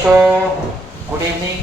तो good evening,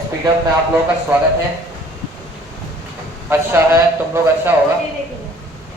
speedup में आप लोगों का स्वागत है। अच्छा है, तुम लोग अच्छा होगा।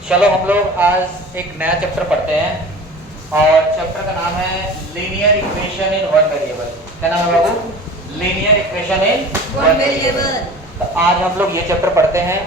चलो हम लोग आज एक नया चैप्टर पढ़ते हैं और चैप्टर का नाम है linear equation in one variable. क्या नाम है बाबू? Linear equation in one variable. तो आज हम लोग ये चैप्टर पढ़ते हैं।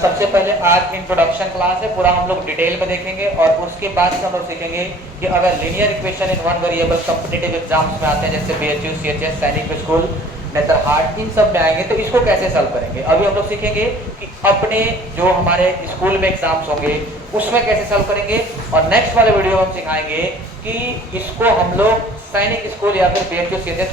सबसे पहले आज इंट्रोडक्शन क्लास है, पूरा हम लोग डिटेल में देखेंगे और उसके बाद हम लोग सीखेंगे कि अगर linear equation in one variable competitive exams में आते हैं, जैसे बीएचयू, सीएचएस, सैनिक स्कूल, नेतरहाट, इन सब में आएंगे तो इसको कैसे सॉल्व करेंगे। अभी हम लोग सीखेंगे कि अपने जो हमारे स्कूल में एग्जाम्स होंगे उसमें कैसे सॉल्व करेंगे, और नेक्स्ट वाले वीडियो में हम सिखाएंगे कि इसको हम लोग सैनिक स्कूल या फिर बीएचयू, सीएचएस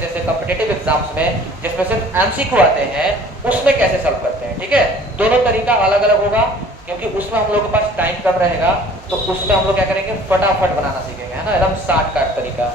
जैसे कॉम्पिटिटिव एग्जाम्स में जिसमें सिर्फ एमसीक्यू आते हैं उसमें कैसे सॉल्व करते हैं। ठीक है, दोनों तरीका अलग अलग होगा क्योंकि उसमें हम लोग के पास टाइम कम रहेगा, तो उसमें हम लोग क्या करेंगे, फटाफट बनाना सीखेंगे, है ना, एकदम शॉर्टकट तरीका।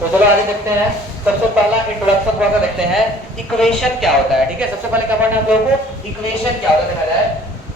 तो चलो आगे देखते हैं। सबसे पहला इंट्रोडक्शन थोड़ा सा देखते हैं, इक्वेशन क्या होता है। ठीक है, सबसे पहले क्या पढ़ना है आप लोगों को, इक्वेशन क्या होता है देखा जाए।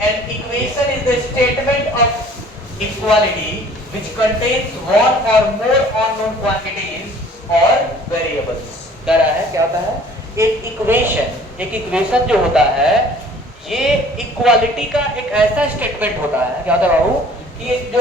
An equation is the statement of equality which contains one or more unknown quantities or variables। कह रहा है क्या होता है, एक इक्वेशन जो होता है ये इक्वालिटी का एक ऐसा स्टेटमेंट होता है। क्या होता है बाबू, कि जो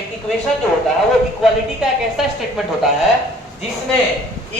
एक इक्वेशन जो होता है वो इक्वालिटी का एक ऐसा स्टेटमेंट होता है जिसमें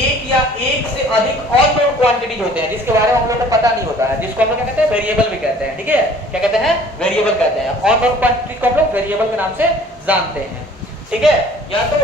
एक या एक से अधिक अननोन क्वांटिटीज होते हैं जिसके बारे में हम लोगों को पता नहीं होता है, जिसको हम लोग क्या कहते हैं, वेरिएबल भी कहते हैं। ठीक है, क्या कहते हैं, वेरिएबल कहते हैं। अननोन क्वांटिटी को हम लोग वेरिएबल के नाम से जानते हैं। ठीक है, या तो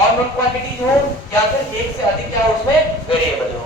अननोन क्वांटिटीज हो या फिर एक से अधिक क्या उसमें वेरिएबल हो।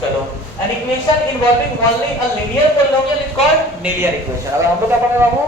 चलो, an equation involving only a linear polynomial is called linear equation। अब हम लोग क्या पढ़ेंगे बाबू,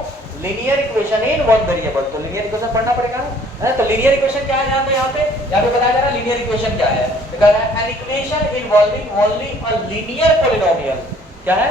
linear equation in one variable. तो लीनियर इक्वेशन पढ़ना पड़ेगा है। तो लीनियर इक्वेशन क्या है यहाँ पे बताया जा रहा है लीनियर इक्वेशन क्या है। कह रहा है an equation involving only a linear polynomial. क्या है,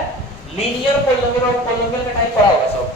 लीनियर पॉलिनोमियल। और पॉलिनोमियल का टाइप पढ़ा होगा सब,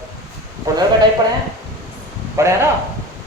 पॉलिनोमियल का टाइप पढ़े हैं ना।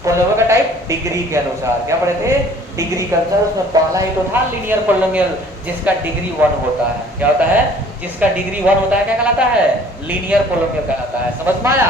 पॉलिनोमियल का टाइप डिग्री के अनुसार क्या पढ़े थे, डिग्री के अनुसार। उसमें पहला ही तो था लीनियर पॉलिनोमियल जिसका डिग्री 1 होता है। क्या होता है, जिसका डिग्री 1 होता है क्या कहलाता है, लीनियर पॉलिनोमियल कहलाता है। समझ में आया।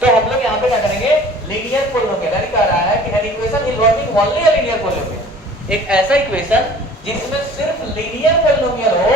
तो हम लोग यहाँ पे क्या करेंगे, लीनियर पॉलिनोमियल यानी कह रहा है कि an equation involving only a linear polynomial, एक ऐसा इक्वेशन जिसमें सिर्फ लीनियर पॉलिनोमियल हो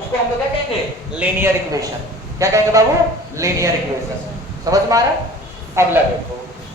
उसको हम लोग क्या कहेंगे, लीनियर इक्वेशन। क्या कहेंगे बाबू, लीनियर इक्वेशन। समझ में आ रहा। अगला देखो,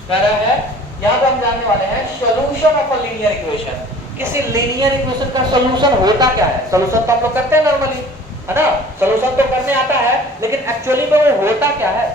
कह रहा है यहाँ पे हम जानने वाले हैं solution of a linear equation. किसी लीनियर इक्वेशन का सॉल्यूशन होता क्या है। सॉल्यूशन तो हम लोग करते हैं नॉर्मली, है ना, सॉल्यूशन तो करने आता है, लेकिन एक्चुअली में वो होता क्या है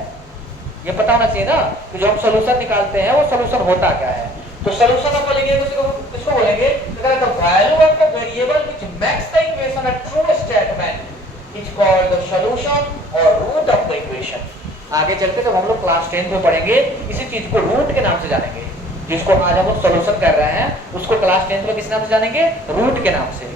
ये पता होना चाहिए ना, कि जो हम सॉल्यूशन निकालते हैं वो सॉल्यूशन होता क्या है। तो सॉल्यूशन ऑफ लीनियर इक्वेशन किसको बोलेंगे, the value of the variable which makes the equation a true statement is called the solution और रूट ऑफ द इक्वेशन। आगे चलते जब हम लोग क्लास 10 में पढ़ेंगे इसी चीज को रूट के नाम से जानेंगे। जिसको आज हम लोग सॉल्यूशन कर रहे हैं उसको क्लास 10 में किस नाम से जानेंगे, रूट के नाम से।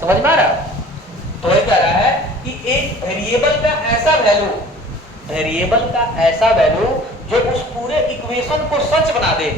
समझ में आ रहा। तो ये कह रहा है कि एक वेरिएबल का ऐसा वैल्यू, वेरिएबल का ऐसा वैल्यू जो उस पूरे इक्वेशन को सच बना दे,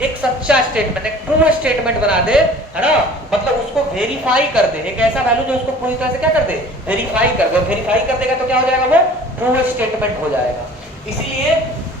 एक सच्चा स्टेटमेंट, एक ट्रू स्टेटमेंट बना दे, है ना, मतलब उसको वेरीफाई कर दे। एक ऐसा वैल्यू जो उसको पूरी तरह से क्या कर दे, वेरीफाई कर दे। वेरीफाई कर देगा तो क्या हो जाएगा, वो ट्रू स्टेटमेंट हो जाएगा। इसीलिए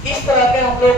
इस तरह के हम लोग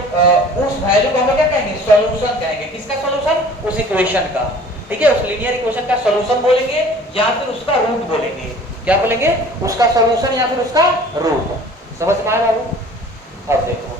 उस वैल्यू को हम लोग क्या कहेंगे, सॉल्यूशन कहेंगे। किसका सॉल्यूशन, उस इक्वेशन का। ठीक है, उस लीनियर इक्वेशन का सॉल्यूशन बोलेंगे या फिर उसका रूट बोलेंगे। क्या बोलेंगे, उसका सॉल्यूशन या फिर उसका रूट। समझ में आया बाबू। अब देखो,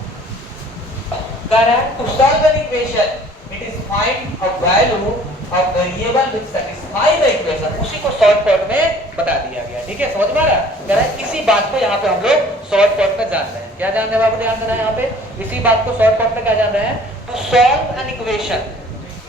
कह रहा है to solve an equation it is find a value of variable which satisfy the equation. उसी को शॉर्टकट में बता दिया गया। ठीक है, समझ में आ रहा है। कह रहा है इसी बात को यहाँ पे हम लोग शॉर्टकट में जान रहे हैं। क्या जान रहे हैं बाबू, ध्यान देना है यहाँ पे, इसी बात को शॉर्टकट में क्या जान रहे हैं, to solve an equation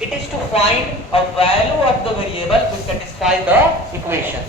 it is to find a value of the variable which satisfy the equation.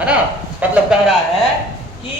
है ना, मतलब कह रहा है कि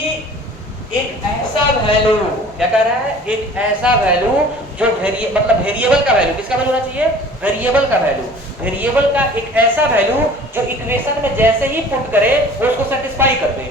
एक ऐसा वैल्यू, क्या कह रहा है, एक ऐसा वैल्यू जो मतलब वेरिएबल का वैल्यू, किसका वैल्यू होना चाहिए, वेरिएबल का वैल्यू। वेरिएबल का एक ऐसा वैल्यू जो इक्वेशन में जैसे ही पुट करे वो उसको सेटिस्फाई कर दे।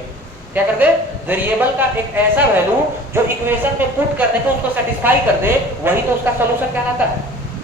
क्या कर दे, वेरिएबल का एक ऐसा वैल्यू जो इक्वेशन में पुट करने पे उसको सेटिस्फाई कर दे, वही तो उसका सॉल्यूशन कहलाता है।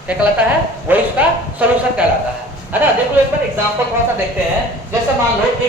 क्या कहलाता है, वही उसका सॉल्यूशन कहलाता है ना। देखो एक बार एग्जांपल थोड़ा सा देखते हैं। जैसे मान लो एक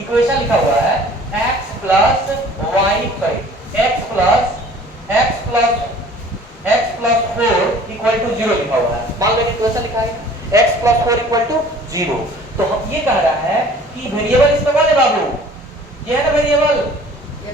इक्वेशन लिखा हुआ है x plus y x plus 4 equal to 0 लिखा हुआ है। मान लो इक्वेशन लिखा है x प्लस 4 इक्वल टू 0। तो हम ये कह रहा है कि वेरिएबल इसमें कौन है बाबू, ये है ना वेरिएबल,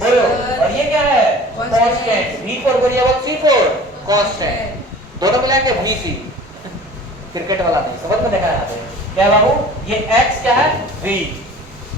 बोलो। और ये क्या है, constant. V for variable, C for constant, दोनों मिला के VC, क्रिकेट वाला नहीं, समझ में देखा यहाँ पे क्या बाबू, ये x क्या है, V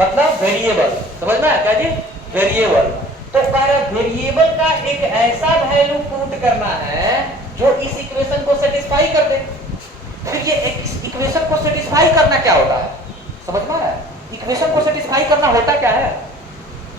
मतलब वेरिएबल, समझ में क्या जी, वेरिएबल। तो वेरिएबल का एक ऐसा वैल्यू पुट करना है जो इस इक्वेशन को सेटिस्फाई कर दे। फिर ये इक्वेशन को सेटिस्फाई करना क्या होता है, समझ में आया, इक्वेशन को सेटिस्फाई करना होता क्या है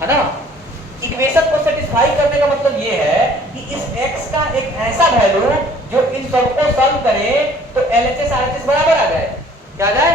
ना। इक्वेशन को सेटिस्फाई करने का मतलब ये है कि इस x का एक ऐसा वैल्यू जो इन सबको सॉल्व करे तो LHS RHS बराबर आ जाए, क्या आ जाए,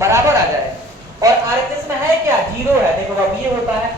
बराबर आ जाए। और RHS में है क्या, जीरो है, देखो अब ये होता है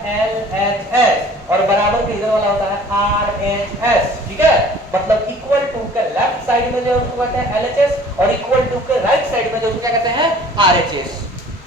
LHS और बराबर के इधर वाला होता है RHS, ठीक है, मतलब इक्वल टू के लेफ्ट साइड में जो उसको कहते हैं LHS और इक्वल टू के राइट साइड में जो उसको क्या कहते हैं RHS,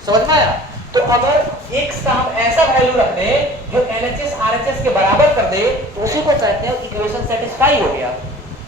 समझ में आया। तो अगर x का हम ऐसा वैल्यू रख दें जो LHS RHS के बराबर कर दे तो उसी को कहते हैं इक्वेशन सेटिस्फाई हो गया,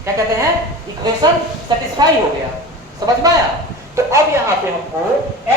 क्या कहते हैं, इक्वेशन सेटिस्फाई हो गया, समझ में आया। तो अब यहाँ पे हमको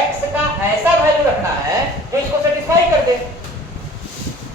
x का ऐसा वैल्यू रखना है जो इसको सेटिस्फाई कर दे,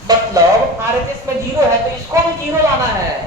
मतलब RHS में जीरो है तो इसको भी जीरो लाना है,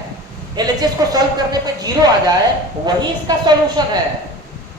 LHS को सॉल्व करने पे जीरो आ जाए वही इसका सॉल्यूशन है,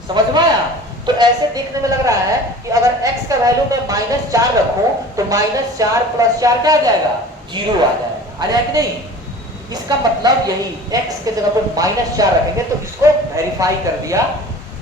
समझ में आया। तो ऐसे देखने में लग रहा है कि अगर x का वैल्यू मैं -4 रखूं तो -4 + 4 क्या आ जाएगा, जीरो आ जाएगा, आ जाएगा कि नहीं। इसका मतलब यही x के जगह पे -4 रखेंगे तो इसको वेरीफाई कर दिया,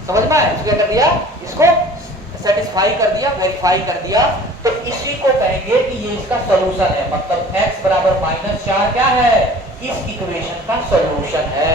समझ में आया, इसको क्या कर दिया, इसको सेटिस्फाई कर दिया, वेरीफाई कर दिया, तो इसी को कहेंगे कि ये इसका सॉल्यूशन है, मतलब x बराबर -4 क्या है, इस इक्वेशन का सॉल्यूशन है,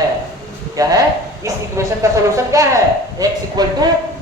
क्या है, इस इक्वेशन का सॉल्यूशन क्या है, x =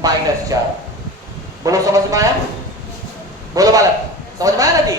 -4। बोलो समझ में आया, बोलो बालक, समझ में आया ना जी।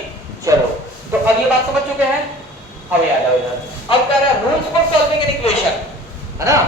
चलो तो अब ये बात समझ चुके हैं, अब ये आ जाओ इधर। अब कह रहा है rules for solving an equation, है ना।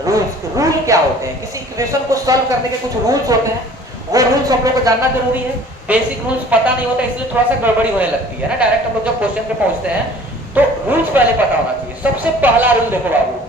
रूल क्या होते हैं, किसी इक्वेशन को सॉल्व करने के कुछ रूल्स होते हैं, वो रूल्स हम लोग को जानना जरूरी है। बेसिक रूल्स पता नहीं होता इसलिए थोड़ा सा गड़बड़ी होने लगती है ना, डायरेक्ट हम लोग जब क्वेश्चन पे पहुंचते हैं तो रूल्स पहले पता होना चाहिए। सबसे पहला रूल देखो बाबू,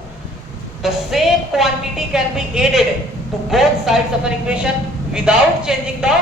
the same quantity can be added to both sides of an equation without changing the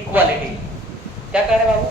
equality। क्या कह रहे बाबू,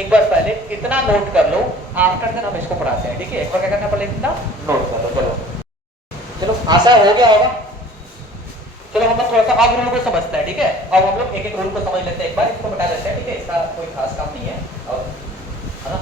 एक बार पहले इतना नोट कर लो, आफ्टर देन हम इसको पढ़ाते हैं, ठीक है। एक बार क्या करना पड़ेगा, इतना नोट कर लो। चलो चलो आशा हो गया होगा। चलो हम लोग थोड़ा सा अब रूल को समझते हैं, ठीक है। अब हम लोग एक एक रूल को समझ लेते हैं, एक बार इसको बता लेते हैं, ठीक है, इसका कोई खास काम नहीं है, है ना।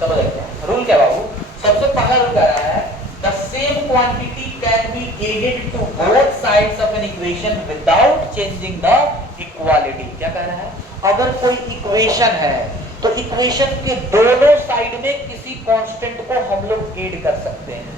चलो देखते हैं रूल क्या बाबू। सबसे पहला रूल कह रहा है the same quantity can be added to both sides of an equation without changing the equality। क्या कह रहा है, अगर कोई इक्वेशन है तो इक्वेशन के दोनों साइड में किसी कांस्टेंट को हम लोग ऐड कर सकते हैं।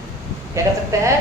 क्या कर सकते हैं,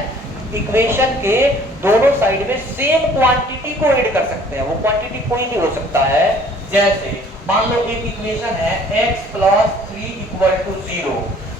इक्वेशन के दोनों साइड में सेम क्वांटिटी को ऐड कर सकते हैं। वो क्वांटिटी कोई भी हो सकता है, जैसे मान लो एक इक्वेशन है x + 3 = 0,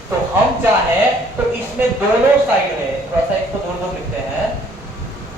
तो हम चाहे तो इसमें दोनों साइड में, थोड़ा सा इसको दूर लिखते हैं,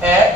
x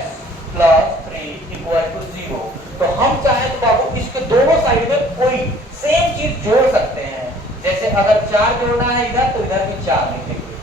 + 3 = 0, तो हम चाहे तो बाबू इसके दोनों साइड में कोई सेम चीज जोड़ सकते हैं। जैसे अगर 4 जोड़ना है इधर तो इधर भी 4 लिखेंगे,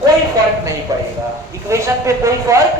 कोई फर्क नहीं पड़ेगा, इक्वेशन पे कोई फर्क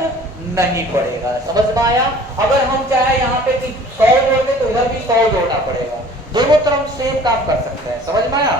नहीं पड़ेगा, समझ में आया। अगर हम चाहे यहाँ पे 100 जोड़ते तो इधर भी 100 जोड़ना पड़ेगा, दोनों तरफ सेम काम कर सकते हैं, समझ में आया।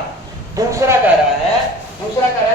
दूसरा कह रहा है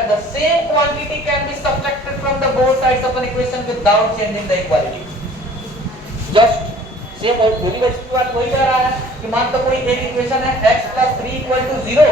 the same quantity can be subtracted from the both sides of an equation without changing the equality। just same और पूरी बच्ची की बात वही कह रहा है कि मान तो कोई एक इक्वेशन है x + 3 = 0,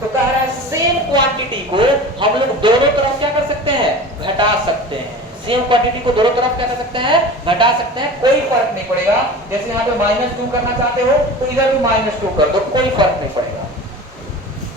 तो कह रहा है सेम क्वांटिटी को हम लोग दोनों तरफ क्या कर सकते हैं, घटा सकते हैं। सेम क्वांटिटी को दोनों तरफ क्या कर सकते हैं, घटा सकते हैं, कोई फर्क नहीं पड़ेगा। जैसे यहाँ पे -2 करना चाहते हो तो इधर भी -2 कर दो, कोई फर्क नहीं पड़ेगा,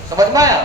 समझ में आया।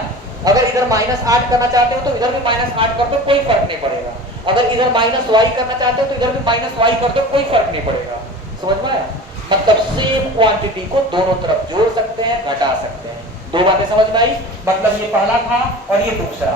अगर इधर -8 करना चाहते हो तो इधर भी -8 कर दो, कोई फर्क नहीं पड़ेगा। अगर इधर -y करना चाहते हो तो इधर भी -y कर दो, कोई फर्क नहीं पड़ेगा, समझ में आया। मतलब सेम क्वांटिटी को दोनों तरफ जोड़ सकते हैं, घटा सकते हैं। दो बातें समझ में आई, मतलब ये पहला था और ये दूसरा।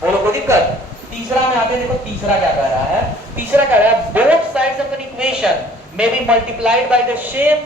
बोलो कोई दिक्कत। तीसरा में आते हैं, देखो तीसरा क्या कह रहा है। तीसरा कह रहा है both sides of an equation may be multiplied by the same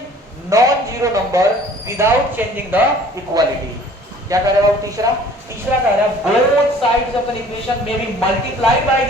non zero number without changing the equality. क्या कह रहा है तीसरा कह रहा है both sides of an equation may be multiplied by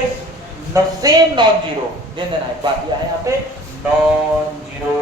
the same non zero. ध्यान देना एक बात यह है यहाँ पे, नॉन जीरो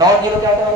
नॉन जीरो क्या होता है,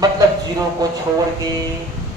मतलब जीरो को छोड़ के,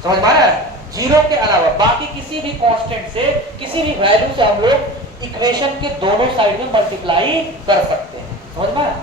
समझ में आ रहा है? जीरो के अलावा बाकी किसी भी कांस्टेंट से, किसी भी वैल्यू से हम लोग इक्वेशन के दोनों साइड में मल्टीप्लाई कर सकते हैं। समझ में आया?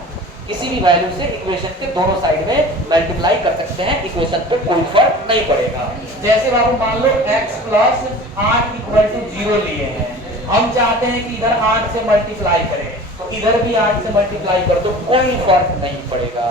किसी भी वैल्यू से इक्वेशन के दोनों साइड में मल्टीप्लाई कर सकते हैं, इक्वेशन पे कोई फर्क नहीं पड़ेगा। जैसे बाबू मान लो x प्लस 8 इक्वल टू 0 लिए हैं, हम चाहते हैं कि इधर 8 से मल्टीप्लाई करें, तो इधर भी 8 से मल्टीप्लाई कर दो, कोई फर्क नहीं पड़ेगा।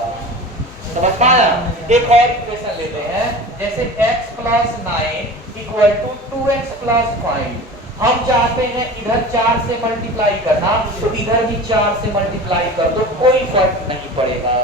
समझ में आया? एक और इक्वेशन लेते हैं, जैसे x plus 9 equal to 2x plus 5, हम चाहते हैं इधर 4 से मल्टीप्लाई करना, तो इधर भी 4 से मल्टीप्लाई कर दो, कोई फर्क नहीं पड़ेगा।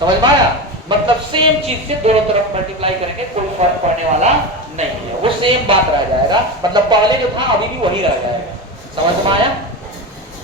समझ में आया? मतलब सेम चीज से दोनों तरफ मल्टीप्लाई करेंगे, कोई फर्क पड़ने वाला नहीं है, वो सेम बात रह जाएगा, मतलब पहले जो था अभी भी वही रह जाएगा। समझ में आया?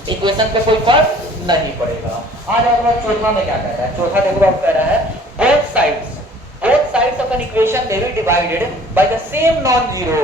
इक्वेशन पे कोई फर्क नहीं पड़ेगा। आज अगला चौथा में क्या कह रहा है? चौथा देखो आप कह रहा है both sides of an equation they will divided by the same non zero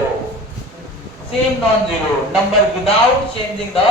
number without changing the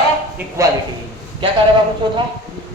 equality. क्या कह रहा है बाबू?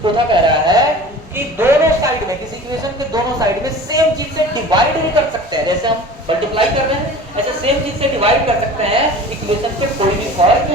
चौथा कह रहा है कि दोनों साइड में, किसी इक्वेशन के दोनों साइड में सेम चीज से डिवाइड भी कर सकते हैं, जैसे हम मल्टीप्लाई कर रहे हैं ऐसे सेम चीज से डिवाइड कर सकते हैं, इक्वेशन पे कोई भी फर्क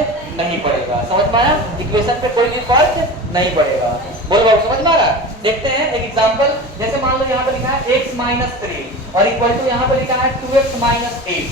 नहीं पड़ेगा। समझ में आया? इक्वेशन पे कोई भी फर्क नहीं पड़ेगा। बोलो बाबू, समझ में आ रहा है? देखते हैं एक एग्जांपल, जैसे मान लो यहाँ पे लिखा है x - 3 और इक्वल टू यहाँ पे लिखा है 2x - 8,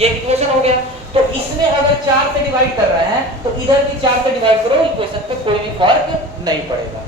ये इक्वेशन हो गया। तो इसमें अगर 4 से डिवाइड कर रहे हैं तो इधर भी 4 से डिवाइड करो, इक्वेशन पे कोई भी फर्क नहीं पड़ेगा।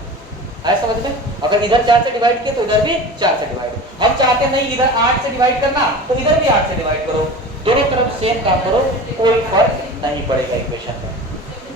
आया समझ में? अगर इधर 4 से डिवाइड किया तो इधर भी 4 से डिवाइड, हम चाहते नहीं इधर 8 से डिवाइड करना, तो इधर भी 8 से डिवाइड करो, दोनों तरफ सेम काम करो, कोई फर्क नहीं पड़ेगा इक्वेशन में।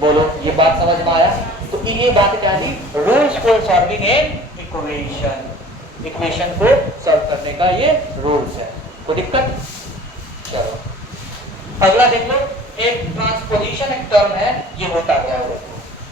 बोलो, ये बात समझ में आया? तो ये बात क्या थी? Rules for solving an equation को सॉल्व करने का ये रूल्स है। कोई दिक्कत? चलो अगला देख लो, एक ट्रांसपोजिशन एक टर्म है, ये होता क्या है?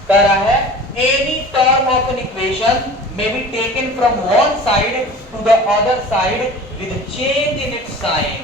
कह रहा है any term of an equation may be taken from one side to the other side with change in its sign.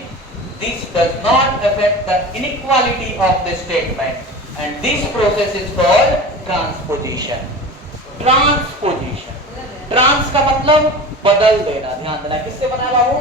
This does not affect the inequality of the statement and this process is called transposition. Trans का मतलब बदल देना, ध्यान देना। किससे बना है बाबू?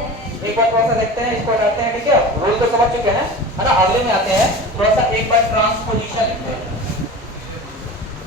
एक बार थोड़ा सा देखते हैं, इसको हटाते हैं, ठीक है? रूल तो समझ चुके हैं, है ना? अगले में आते हैं, थोड़ा सा एक बार ट्रांसपोजिशन लिखते हैं।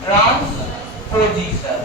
ट्रांसपोजिशन,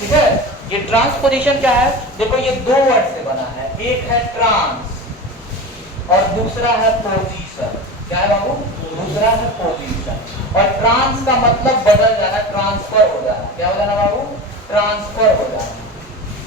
ठीक है? ये ट्रांसपोजिशन क्या है? देखो ये दो वर्ड से बना है, एक है ट्रांस और दूसरा है पोजीशन। क्या है बाबू? दूसरा है पोजीशन। और ट्रांस का मतलब बदल जाना, ट्रांसफर हो जाना। क्या हो जाना बाबू? ट्रांसफर हो जाना।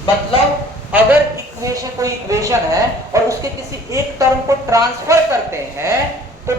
मतलब अगर इक्वेशन, कोई इक्वेशन है और उसके किसी एक टर्म को ट्रांसफर करते हैं, तो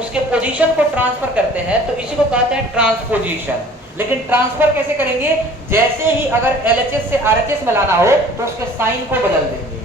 उसके पोजीशन को ट्रांसफर करते हैं, तो इसी को कहते हैं ट्रांसपोजिशन। लेकिन ट्रांसफर कैसे करेंगे? जैसे ही अगर LHS से RHS में लाना हो तो उसके साइन को बदल देंगे,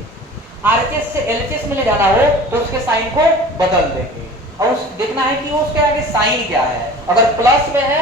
RHS से LHS में ले जाना हो तो उसके साइन को बदल देंगे, और उस देखना है कि उसके आगे साइन क्या है। अगर प्लस में है,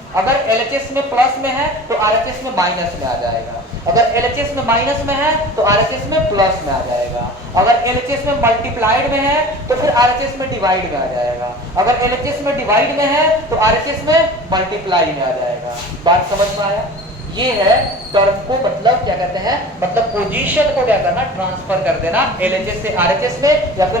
अगर LHS में प्लस में है तो RHS में माइनस में आ जाएगा, अगर LHS में माइनस में है तो RHS में प्लस में आ जाएगा, अगर LHS में मल्टीप्लाइड में है तो फिर RHS में डिवाइड में आ जाएगा, अगर LHS में डिवाइड में है तो RHS में मल्टीप्लाई में आ जाएगा। बात समझ में आया? ये है टर्म को मतलब क्या कहते हैं? मतलब पोजीशन को क्या करना? ट्रांसफर कर देना LHS से RHS में या फिर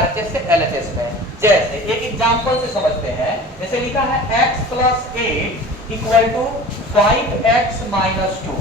RHS से LHS में। जैसे एक एग्जांपल से समझते हैं, जैसे लिखा है x + 8 इक्वल टू 5x - 2,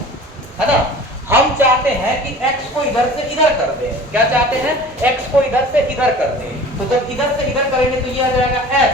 है ना? हम चाहते हैं कि x को इधर से इधर कर दें। क्या चाहते हैं? x को इधर से इधर कर दें। तो जब इधर से इधर करेंगे तो ये आ जाएगा x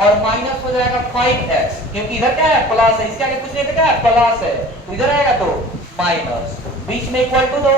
और माइनस हो जाएगा 5x, क्योंकि इधर क्या है? प्लस है, इसके आगे कुछ नहीं है, क्या है? प्लस है, तो इधर आएगा तो माइनस, बीच में इक्वल टू दो।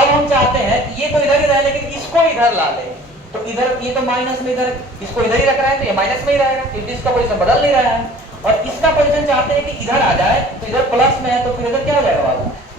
अब हम चाहते हैं कि ये तो इधर ही रहे लेकिन इसको इधर ला ले, तो इधर ये तो माइनस में, इधर इसको इधर ही रख रहा है तो ये माइनस में ही रहेगा, क्योंकि इसका पोजीशन बदल नहीं रहा है। और इसका पोजीशन चाहते हैं कि इधर आ जाए, तो इधर प्लस में है तो फिर इधर क्या हो जाएगा?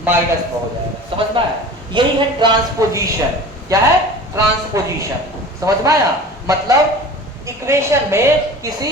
माइनस में हो जाएगा। समझ में आया? यही है ट्रांसपोजिशन। क्या है? ट्रांसपोजिशन। समझ में आया? मतलब इक्वेशन में किसी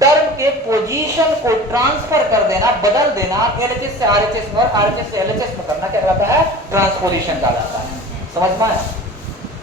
टर्म के पोजीशन को ट्रांसफर कर देना, बदल देना, LHS से RHS में और RHS से LHS में करना क्या कहलाता है? ट्रांसपोजिशन कहलाता है। समझ में आया?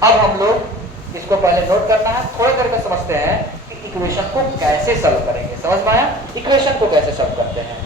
अब हम लोग इसको पहले नोट करना है, थोड़ा करके समझते हैं कि इक्वेशन को कैसे सॉल्व करेंगे। समझ में आया? इक्वेशन को कैसे सॉल्व करते हैं?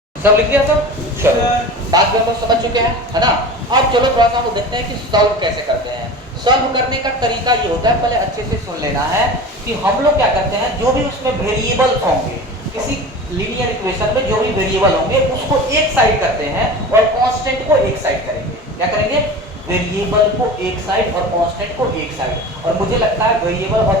सब लिख दिया सब? चलो, बात हम लोग समझ चुके हैं, है ना? अब चलो थोड़ा सा हम देखते हैं कि सॉल्व कैसे करते हैं। सॉल्व करने का तरीका ये होता है, पहले अच्छे से सुन लेना है कि हम लोग क्या करते हैं, जो भी उसमें वेरिएबल्स होंगे, किसी लीनियर इक्वेशन में जो भी वेरिएबल होंगे उसको एक साइड करते हैं और कांस्टेंट को एक साइड करेंगे। क्या करेंगे? वेरिएबल को एक साइड और कांस्टेंट को एक साइड। और मुझे लगता है वेरिएबल और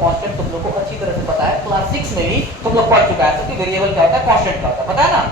कांस्टेंट तुम लोग को अच्छी तरह से पता है, क्लास 6 में भी तुम लोग पढ़ चुका है कि वेरिएबल क्या होता है, कांस्टेंट क्या होता है, पता है ना।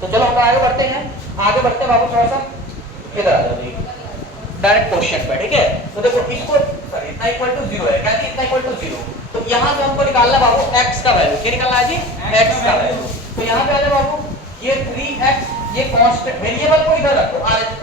तो चलो हम आगे बढ़ते हैं। आगे बढ़ते हैं बाबू, थोड़ा सा इधर आ जाओ, डायरेक्ट क्वेश्चन पे, ठीक है। तो देखो इसको इतना इक्वल टू 0 है, क्या जी इतना इक्वल टू 0। तो यहाँ से हमको निकालना बाबू x का वैल्यू, क्या निकालना है जी? x का वैल्यू। तो यहाँ पे आ जाओ बाबू, ये 3x, ये कांस्टेंट, वेरिएबल को इधर रखो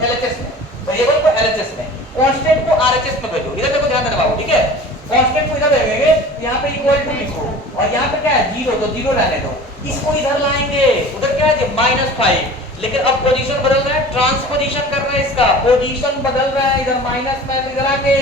LHS में, वेरिएबल को LHS में, कांस्टेंट को RHS में भेजो। इधर देखो ध्यान देना बाबू, ठीक है। कांस्टेंट को इधर भेजेंगे, यहाँ पे इक्वल टू लिखो और यहाँ पे क्या है 0, तो 0 रहने दो। इसको इधर लाएंगे, उधर क्या है -5, लेकिन अब पोजीशन बदल रहा है, ट्रांसपोजिशन कर रहे हैं, इसका पोजीशन बदल रहा है, इधर माइनस में इधर आके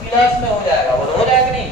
प्लस में हो जाएगा। वो हो जाएगा नहीं,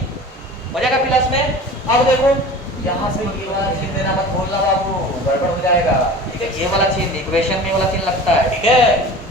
हो जाएगा प्लस में। अब देखो यहाँ से ये वाला चिन्ह देना मत भूलना बाबू, गड़बड़ हो जाएगा, ठीक है। ये वाला चिन्ह इक्वेशन में वाला चिन्ह लगता है, ठीक है।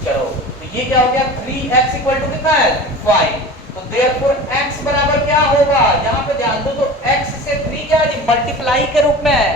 चलो तो ये क्या हो गया, 3x इक्वल टू कितना है 5। तो देयरफॉर x बराबर क्या होगा, यहाँ पे ध्यान दो, तो x से 3 क्या है, मल्टीप्लाई के रूप में है।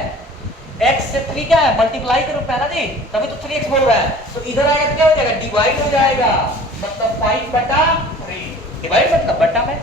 x से 3 क्या है, मल्टीप्लाई के रूप में है ना जी, तभी तो 3x बोल रहा है। तो इधर आएगा क्या हो जाएगा, डिवाइड हो जाएगा, मतलब 5/3 डिवाइड मतलब बटा में,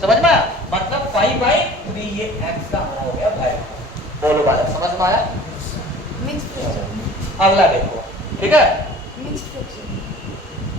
समझ में आया, मतलब 5/3 ये x का हो गया भाई। बोलो बालक, समझ में आया? मिक्स फ्रैक्शन, अगला देखो, ठीक है। मिक्स फ्रैक्शन,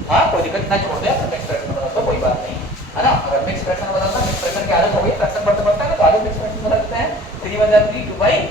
हाँ कोई दिक्कत ना, छोड़ दे, मिक्स फ्रैक्शन बदल तो कोई बात नहीं है ना। अगर मिक्स फ्रैक्शन बदलना, मिक्स फ्रैक्शन की आदत हो गई, फ्रैक्शन बढ़ते बढ़ते ना, तो आगे मिक्स फ्रैक्शन बदलते हैं, 3/3 2/,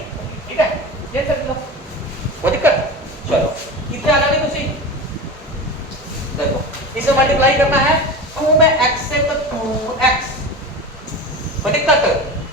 ठीक है। ये कर लो, कोई दिक्कत। चलो कितने आ जाएगी तुसी, देखो इसे मल्टीप्लाई करना है 2 में x से, तो 2x, कोई दिक्कत।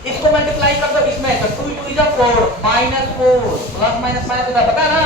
इसको मल्टीप्लाई कर दो इसमें, तो 2 2 इज 4 -4 प्लस माइनस माइनस होता है, पता है ना।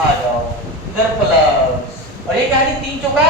आ जाओ इधर प्लस, और ये क्या है 3 चौका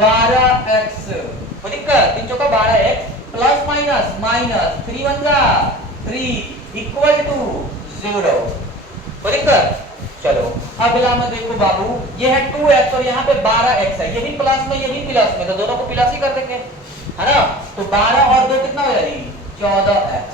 12x, कोई दिक्कत, 3 चौका 12x प्लस माइनस माइनस 3 1 जा 3 इक्वल टू 0, कोई दिक्कत। चलो अगला में देखो बाबू, ये है 2x और यहाँ पे 12x है, ये भी प्लस में ये भी प्लस में, तो दोनों को प्लस ही कर देंगे, है ना। तो 12 और 2 कितना हो जाएगी 14x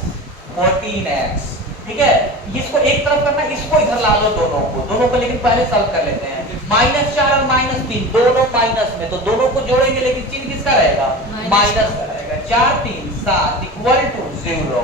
14x, ठीक है। इसको एक तरफ करना, इसको इधर ला लो दोनों को, लेकिन पहले सॉल्व कर लेते हैं। -4 और -3 दोनों माइनस में, तो दोनों को जोड़ेंगे, लेकिन चिन्ह किसका रहेगा, माइनस का रहेगा। 4 3 7 इक्वल टू 0,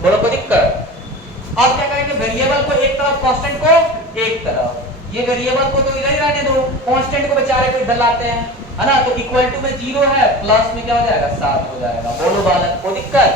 बोलो कोई दिक्कत। अब क्या करेंगे, वेरिएबल को एक तरफ, कांस्टेंट को एक तरफ। ये वेरिएबल को तो इधर ही रहने दो, कांस्टेंट को बेचारे को इधर लाते हैं, है ना। तो इक्वल टू में 0 है, प्लस में क्या हो जाएगा 7 हो जाएगा। बोलो बालक कोई दिक्कत।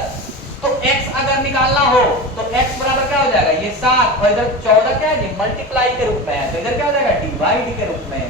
तो x अगर निकालना हो तो x बराबर क्या हो जाएगा, ये 7 और इधर 14 क्या है, मल्टीप्लाई के रूप में है, तो इधर क्या हो जाएगा डिवाइड के रूप में।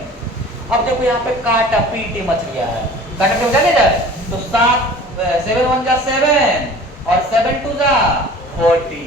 अब देखो यहाँ पे काटा पीटी मच गया है, काटा क्यों जाने जाए, तो 7 1 जा 7 और 7 2 जा 40।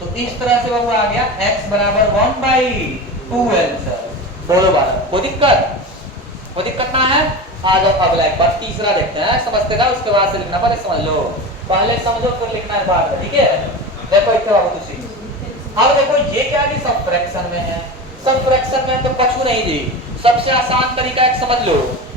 तो इस तरह से बाबू आ गया x बराबर 1/2 आंसर। बोलो बालक कोई दिक्कत, कोई दिक्कत ना है। आ जाओ अगला एक बार तीसरा देखते हैं, समझते जाओ, उसके बाद से लिखना, पहले समझ लो, पहले समझो फिर लिखना है बाद में, ठीक है। देखो इतना बाबू तुसी, अब देखो ये क्या है, सब फ्रैक्शन में है, सब फ्रैक्शन में तो पछू नहीं दी। सबसे आसान तरीका एक समझ लो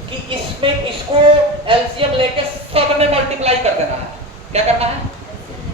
कि इसमें इसको एलसीएम लेके सब में मल्टीप्लाई कर देना है। क्या करना है,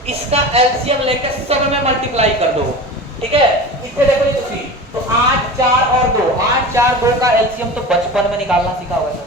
इसका एलसीएम लेके सब में मल्टीप्लाई कर दो, ठीक है। इतने देखो ये तुसी, तो 8 4 और 2, 8 4 2 का एलसीएम तो बचपन में निकालना सीखा होगा सर,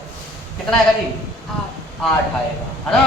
कितना आएगा जी 8 आएगा, है ना।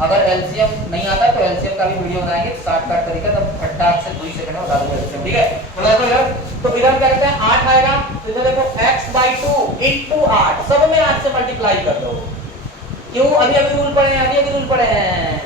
अगर एलसीएम नहीं आता है तो एलसीएम का भी वीडियो बनाएंगे, शॉर्टकट तरीका, तब फटाक से 2 सेकंड में बता दूंगा एलसीएम, ठीक है। तो इधर क्या कहते हैं 8 आएगा, तो इधर देखो x/2 * 8, सब में 8 से मल्टीप्लाई कर दो। क्यों, अभी रूल पढ़े हैं, अभी रूल पढ़े हैं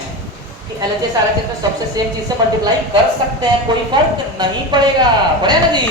कि एलएचएस आरएचएस में सबसे सेम चीज से मल्टीप्लाई कर सकते हैं, कोई फर्क नहीं पड़ेगा, पढ़े ना जी,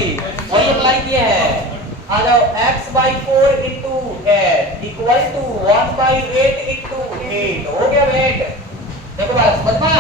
वही अप्लाई किए हैं। आ जाओ x/4 * 8 इक्वल टू 1/8 * 8 हो गया वेट। देखो बात समझ में।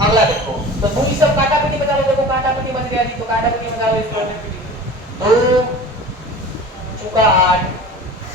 अगला देखो, तो 2 सब काटा पीटी बचा लो, देखो काटा पीटी बच गया जी, तो काटा पीटी बचा लो इसको। 2 चुका 8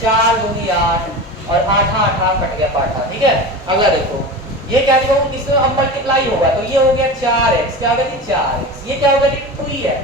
4 दूनी 8 और 8 8 कट गया पाठा, ठीक है। अगला देखो, ये क्या लिखा हूं, इसमें अब मल्टीप्लाई होगा, तो ये हो गया 4x, क्या हो गया जी 4x, ये क्या होगा जी 2x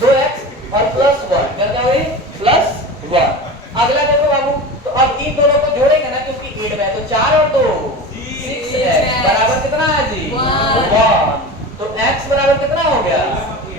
2x और +1 क्या होगा +1। अगला देखो बाबू, तो अब इन दोनों को जोड़ेंगे ना, क्योंकि 8 में है, तो 4 और 2 6x बराबर कितना है जी? 1। तो x बराबर कितना हो गया?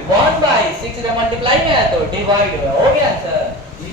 1/6 जब मल्टीप्लाई में है तो डिवाइड हो गया आंसर।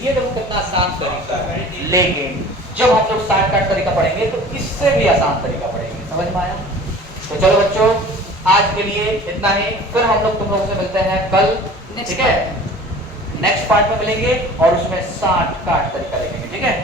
ये देखो कितना आसान तरीका है। लेकिन जब हम लोग शॉर्टकट तरीका पढ़ेंगे तो इससे भी आसान तरीका पढ़ेंगे। समझ में आया? तो चलो बच्चों, आज के लिए इतना ही। फिर हम लोग तुम लोगों से मिलते हैं कल, ठीक है? नेक्स्ट पार्ट में मिलेंगे और उसमें शॉर्टकट तरीका देखेंगे, ठीक है?